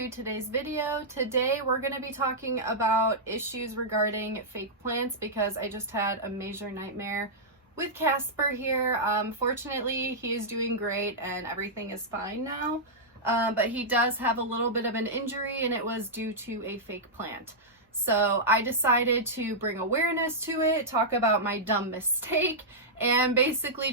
to today's video. Today we're going to be talking about issues regarding fake plants because I just had a major nightmare with Casper here. Fortunately, he is doing great and everything is fine now, but he does have a little bit of an injury and it was due to a fake plant. So I decided to bring awareness to it, talk about my dumb mistake, and basically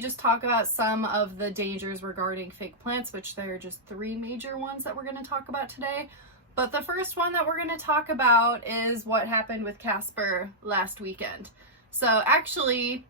just talk about some of the dangers regarding fake plants, which there are just 3 major ones that we're going to talk about today. But the first one that we're going to talk about is what happened with Casper last weekend. So actually,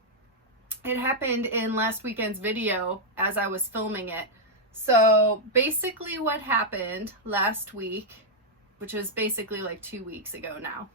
it happened in last weekend's video as I was filming it. So basically what happened last week, which was basically like 2 weeks ago now,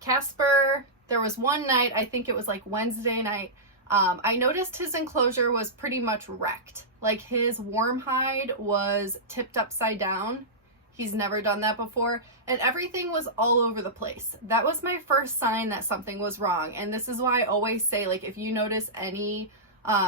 Casper, there was one night, I think it was like Wednesday night, I noticed his enclosure was pretty much wrecked. Like his warm hide was tipped upside down. He's never done that before. And everything was all over the place. That was my first sign that something was wrong. And this is why I always say, like, if you notice any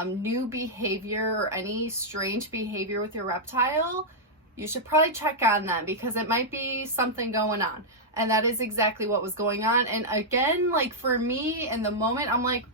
new behavior or any strange behavior with your reptile, you should probably check on them because it might be something going on. And that is exactly what was going on. And again, like for me in the moment, I'm like,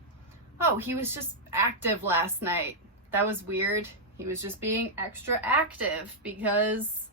oh, he was just active last night. That was weird. He was just being extra active because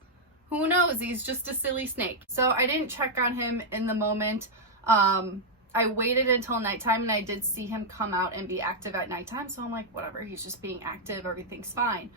who knows? He's just a silly snake. So I didn't check on him in the moment. I waited until nighttime and I did see him come out and be active at nighttime. So I'm like, whatever, he's just being active. Everything's fine.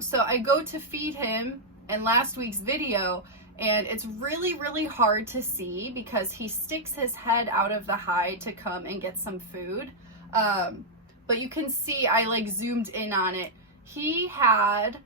So I go to feed him in last week's video and it's really, really hard to see because he sticks his head out of the hide to come and get some food. But you can see I like zoomed in on it. He had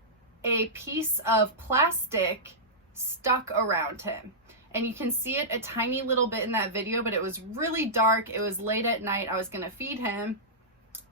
a piece of plastic stuck around him. And you can see it a tiny little bit in that video, but it was really dark. It was late at night. I was going to feed him.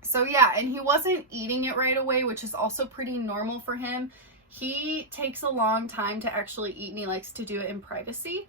So yeah, and he wasn't eating it right away, which is also pretty normal for him. He takes a long time to actually eat and he likes to do it in privacy.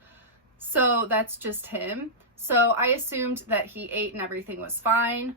So that's just him. So I assumed that he ate and everything was fine.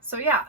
So yeah,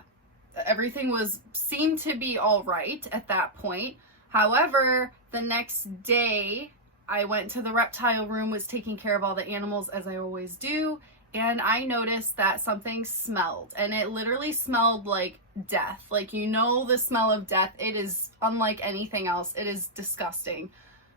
everything seemed to be all right at that point. However, the next day I went to the reptile room, was taking care of all the animals as I always do. And I noticed that something smelled, and it literally smelled like death. Like, you know, the smell of death. It is unlike anything else. It is disgusting.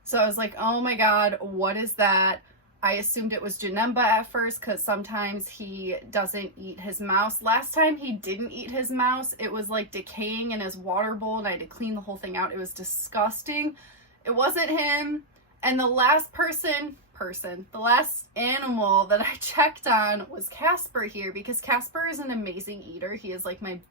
So I was like, oh my God, what is that? I assumed it was Janemba at first because sometimes he doesn't eat his mouse. Last time he didn't eat his mouse, it was like decaying in his water bowl and I had to clean the whole thing out. It was disgusting. It wasn't him. And the last the last animal that I checked on was Casper here because Casper is an amazing eater. He is like my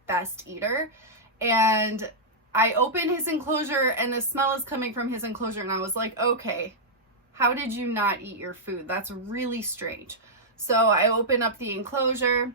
best eater. And I opened his enclosure and the smell is coming from his enclosure and I was like, okay, how did you not eat your food? That's really strange. So I open up the enclosure.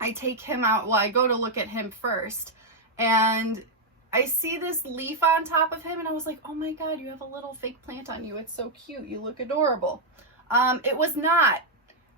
I take him out. Well, I go to look at him first and I see this leaf on top of him and I was like, oh my God, you have a little fake plant on you. It's so cute. You look adorable. It was not.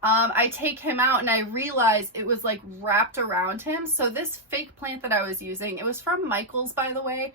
I take him out and I realize it was like wrapped around him. So this fake plant that I was using, it was from Michael's, by the way.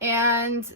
And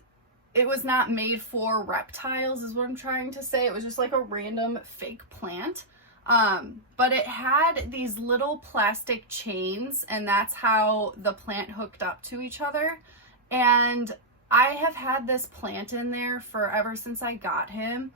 it was not made for reptiles is what I'm trying to say. It was just like a random fake plant. But it had these little plastic chains and that's how the plant hooked up to each other. And I have had this plant in there forever since I got him.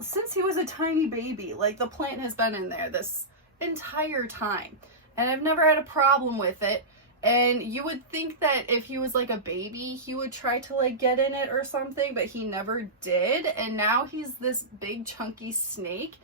Since he was a tiny baby, like the plant has been in there this entire time and I've never had a problem with it. And you would think that if he was like a baby, he would try to like get in it or something, but he never did. And now he's this big chunky snake.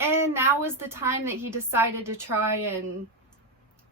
And now is the time that he decided to try and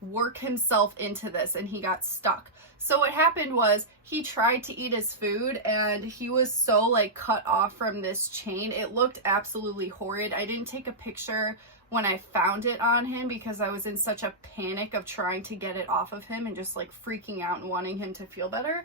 work himself into this and he got stuck. So what happened was he tried to eat his food and he was so like cut off from this chain. It looked absolutely horrid. I didn't take a picture when I found it on him because I was in such a panic of trying to get it off of him and just like freaking out and wanting him to feel better.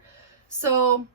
So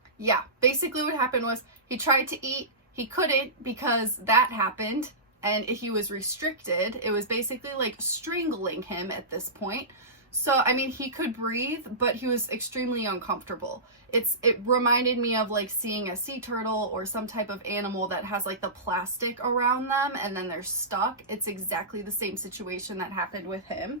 yeah, basically what happened was he tried to eat, he couldn't because that happened and he was restricted. It was basically like strangling him at this point. So, I mean, he could breathe, but he was extremely uncomfortable. It reminded me of like seeing a sea turtle or some type of animal that has like the plastic around them and then they're stuck. It's exactly the same situation that happened with him.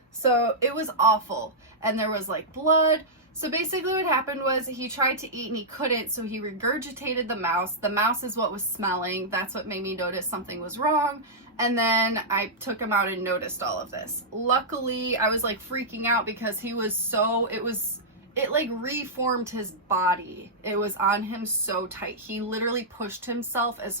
So it was awful. And there was like blood. So basically what happened was he tried to eat and he couldn't, so he regurgitated the mouse. The mouse is what was smelling. That's what made me notice something was wrong. And then I took him out and noticed all of this. Luckily, I was like freaking out because he was so, it like reformed his body. It was on him so tight. He literally pushed himself as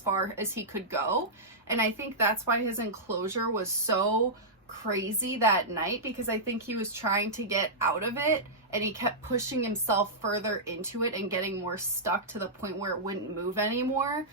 far as he could go. And I think that's why his enclosure was so crazy that night, because I think he was trying to get out of it and he kept pushing himself further into it and getting more stuck to the point where it wouldn't move anymore.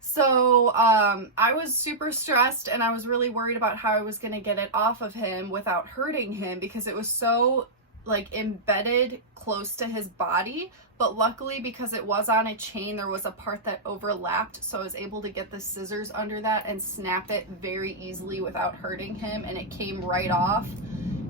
So I was super stressed and I was really worried about how I was going to get it off of him without hurting him, because it was so like embedded close to his body. But luckily, because it was on a chain, there was a part that overlapped, so I was able to get the scissors under that and snap it very easily without hurting him, and it came right off.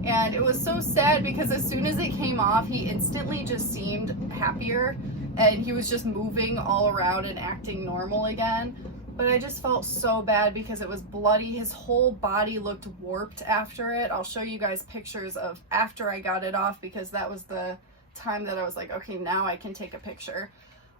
And it was so sad because as soon as it came off, he instantly just seemed happier and he was just moving all around and acting normal again. But I just felt so bad because it was bloody. His whole body looked warped after it. I'll show you guys pictures of after I got it off, because that was the time that I was like, okay, now I can take a picture.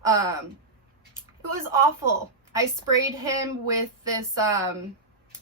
It was awful. I sprayed him with this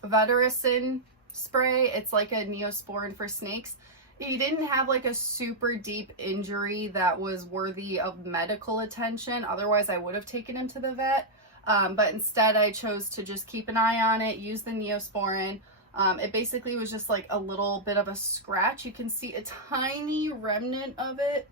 Vetericin spray. It's like a Neosporin for snakes. He didn't have like a super deep injury that was worthy of medical attention. Otherwise, I would have taken him to the vet. But instead, I chose to just keep an eye on it, use the Neosporin. It basically was just like a little bit of a scratch. You can see a tiny remnant of it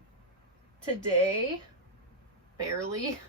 today, barely.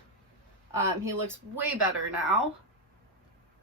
He looks way better now.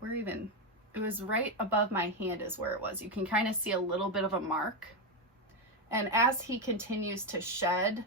It was right above my hand is where it was. You can kind of see a little bit of a mark. And as he continues to shed,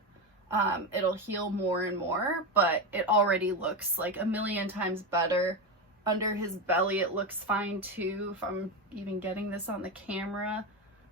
it'll heal more and more, but it already looks like a million times better. Under his belly, it looks fine too, if I'm even getting this on the camera.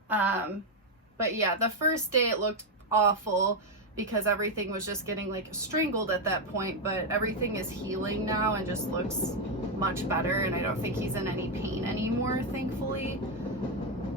But yeah, the first day it looked awful because everything was just getting like strangled at that point, but everything is healing now and just looks much better, and I don't think he's in any pain anymore, thankfully.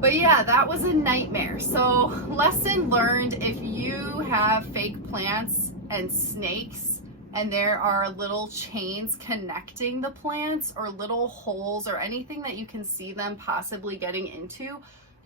But yeah, that was a nightmare. So lesson learned: if you have fake plants and snakes and there are little chains connecting the plants or little holes or anything that you can see them possibly getting into,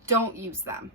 don't use them.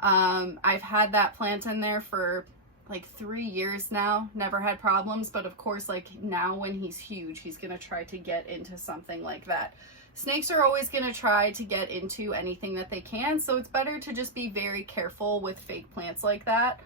I've had that plant in there for like 3 years now, never had problems, but of course, like now when he's huge, he's gonna try to get into something like that. Snakes are always gonna try to get into anything that they can, so it's better to just be very careful with fake plants like that.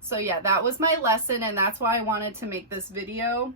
So yeah, that was my lesson, and that's why I wanted to make this video.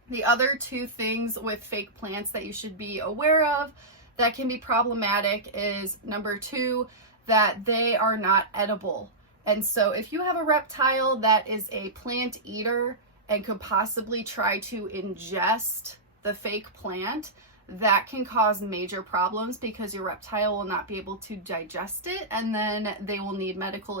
The other two things with fake plants that you should be aware of that can be problematic is, number 2, that they are not edible. And so if you have a reptile that is a plant eater and could possibly try to ingest the fake plant, that can cause major problems because your reptile will not be able to digest it, and then they will need medical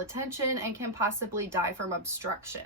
attention and can possibly die from obstruction.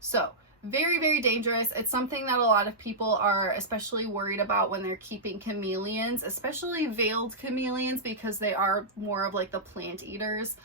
So very, very dangerous. It's something that a lot of people are especially worried about when they're keeping chameleons, especially veiled chameleons, because they are more of like the plant eaters.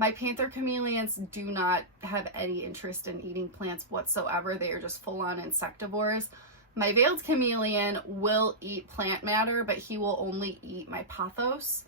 My panther chameleons do not have any interest in eating plants whatsoever. They are just full-on insectivores. My veiled chameleon will eat plant matter, but he will only eat my pothos.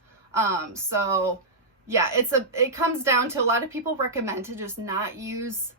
So yeah, it comes down to, a lot of people recommend to just not use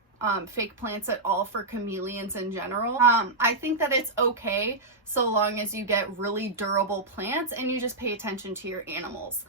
fake plants at all for chameleons in general. I think that it's okay so long as you get really durable plants and you just pay attention to your animals.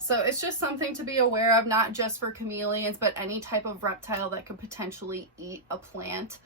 So it's just something to be aware of, not just for chameleons, but any type of reptile that could potentially eat a plant.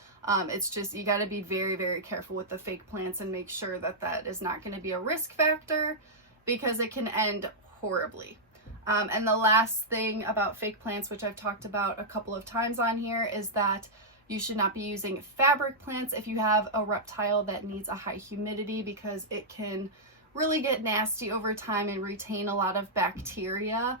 It's just, you got to be very, very careful with the fake plants and make sure that that is not going to be a risk factor, because it can end horribly. And the last thing about fake plants, which I've talked about a couple of times on here, is that you should not be using fabric plants if you have a reptile that needs a high humidity, because it can really get nasty over time and retain a lot of bacteria.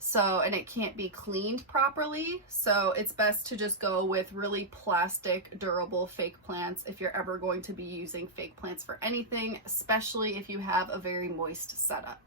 So, and it can't be cleaned properly. So it's best to just go with really plastic, durable fake plants if you're ever going to be using fake plants for anything, especially if you have a very moist setup.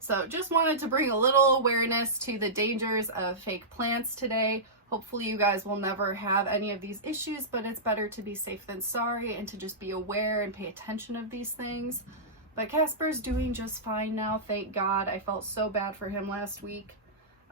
So just wanted to bring a little awareness to the dangers of fake plants today. Hopefully you guys will never have any of these issues, but it's better to be safe than sorry and to just be aware and pay attention of these things. But Casper's doing just fine now, thank God. I felt so bad for him last week.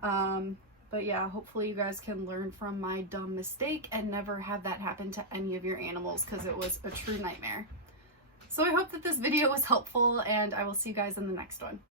But yeah, hopefully you guys can learn from my dumb mistake and never have that happen to any of your animals, because it was a true nightmare. So I hope that this video was helpful, and I will see you guys in the next one.